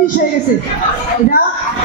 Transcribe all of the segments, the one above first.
Polish হয়ে গেছে, এটা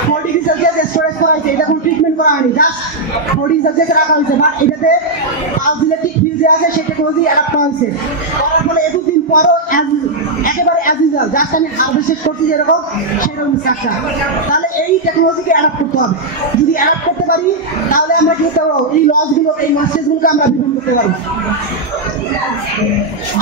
4 ডিগ্রি সেলসিয়াস স্টোরেজ করা হয়েছে, এটা কোনো ট্রিটমেন্ট করা হয়নি, জাস্ট 4 ডিগ্রি সেলসিয়াস রাখা হয়েছে, বাট এটাতে পালস ইলেকট্রিক ফিউজ যে আছে সেই টেকনোলজি অ্যাডাপ্ট করা হয়েছে। করার ফলে এতদিন পরও একেবারে অ্যাজ ইউজুয়াল, জাস্ট আমি সার্ভিস করছি যেরকম সেরকম স্ট্রাকচার। তাহলে এই টেকনোলজিকে অ্যাডাপ্ট করতে হবে। যদি অ্যাডাপ্ট করতে পারি তাহলে আমরা কি করতে পারবো, এই লসগুলো, এই লসেসগুলোকে আমরা বিপন্ন করতে পারবো।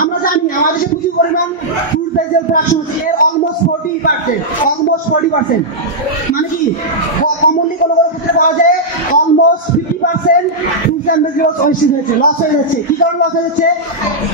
আমরা জানি আমাদের দেশে প্রচুর পরিমাণ ফুড ভেজিটেবল প্রোডাকশন হচ্ছে, এর অলমোস্ট 40%, মানে কি কমনলি কোনো কোনো ক্ষেত্রে পাওয়া যায় almost 50% foods and vegetables wastage হয়েছে, লস হয়ে যাচ্ছে। কি কারণে লস হয়ে যাচ্ছে?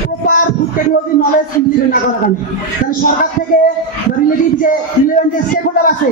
Proper food technology knowledge implement না করার কারণে। তাহলে সরকার থেকে রিলেটিভ যে রিলেভেন্ট যে স্টেক হোল্ডার আছে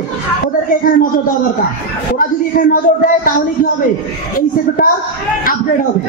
ওদেরকে এখানে নজর দেওয়া দরকার। ওরা যদি এখানে নজর দেয় তাহলে কি হবে, এই সেক্টরটা আপগ্রেড হবে।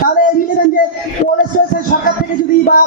তাহলে রিলেভেন্ট যে কোল্ড স্টোরেজ সরকার থেকে যদি বা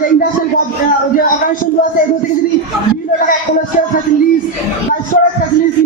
যে ইন্ডাস্ট্রিয়াল যে অর্গানাইজেশনগুলো আছে এগুলো থেকে যদি বিভিন্ন টাকায় কোল্ড স্টোরেজ ফ্যাসিলিটিস বা স্টোরেজ ফ্যাসিলিটিস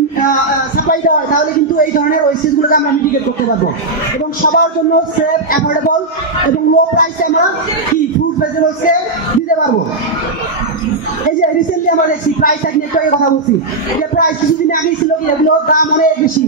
সাপ্লাই দেওয়া হয় তাহলে কিন্তু এই ধরনের ওয়েস্টেজগুলোকে আমরা মিটিগেট করতে পারবো এবং সবার জন্য সেফ, অ্যাফোর্ডেবল এবং লো প্রাইসে আমরা কি ফুড ভেজিটেবলসকে দিতে পারবো। এই যে রিসেন্টলি আমরা দেখছি প্রাইস এক নিয়ে কথা বলছি, যে প্রাইস কিছুদিন আগেই ছিল কি এগুলোর দাম অনেক বেশি,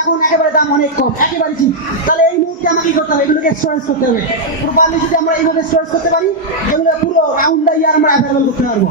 এখন একেবারে দাম অনেক কম, একেবারে চিপ। তাহলে এই মুহূর্তে আমাকে কি করতে হবে, এগুলোকে স্টোরেজ করতে হবে। প্রপারলি যদি আমরা এইভাবে স্টোরেজ করতে পারি এগুলো পুরো রাউন্ড দ্য ইয়ার আমরা অ্যাভেলেবল করতে পারবো।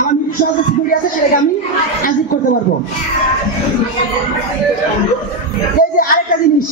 আমার নিজস্ব যে সিকিউরিটি আছে সেটাকে আমি অ্যাচিভ করতে পারবো। এই যে আরেকটা জিনিস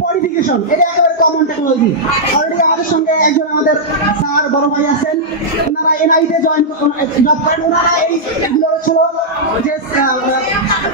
কোয়ালিফিকেশন, এটা একেবারে কমন টেকনোলজি। অলরেডি আমাদের সঙ্গে একজন আমাদের স্যার বড় ভাই আছেন, ওনারা এনআইতে জব করেন। ওনারা এইগুলো হচ্ছিল যে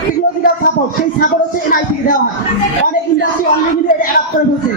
টেকনোলজিক্যাল সাপোর্ট, সেই সাপোর্ট হচ্ছে এনআই থেকে দেওয়া হয়। অনেক ইন্ডাস্ট্রি অলরেডি এটা অ্যাডাপ্ট করে বলছে।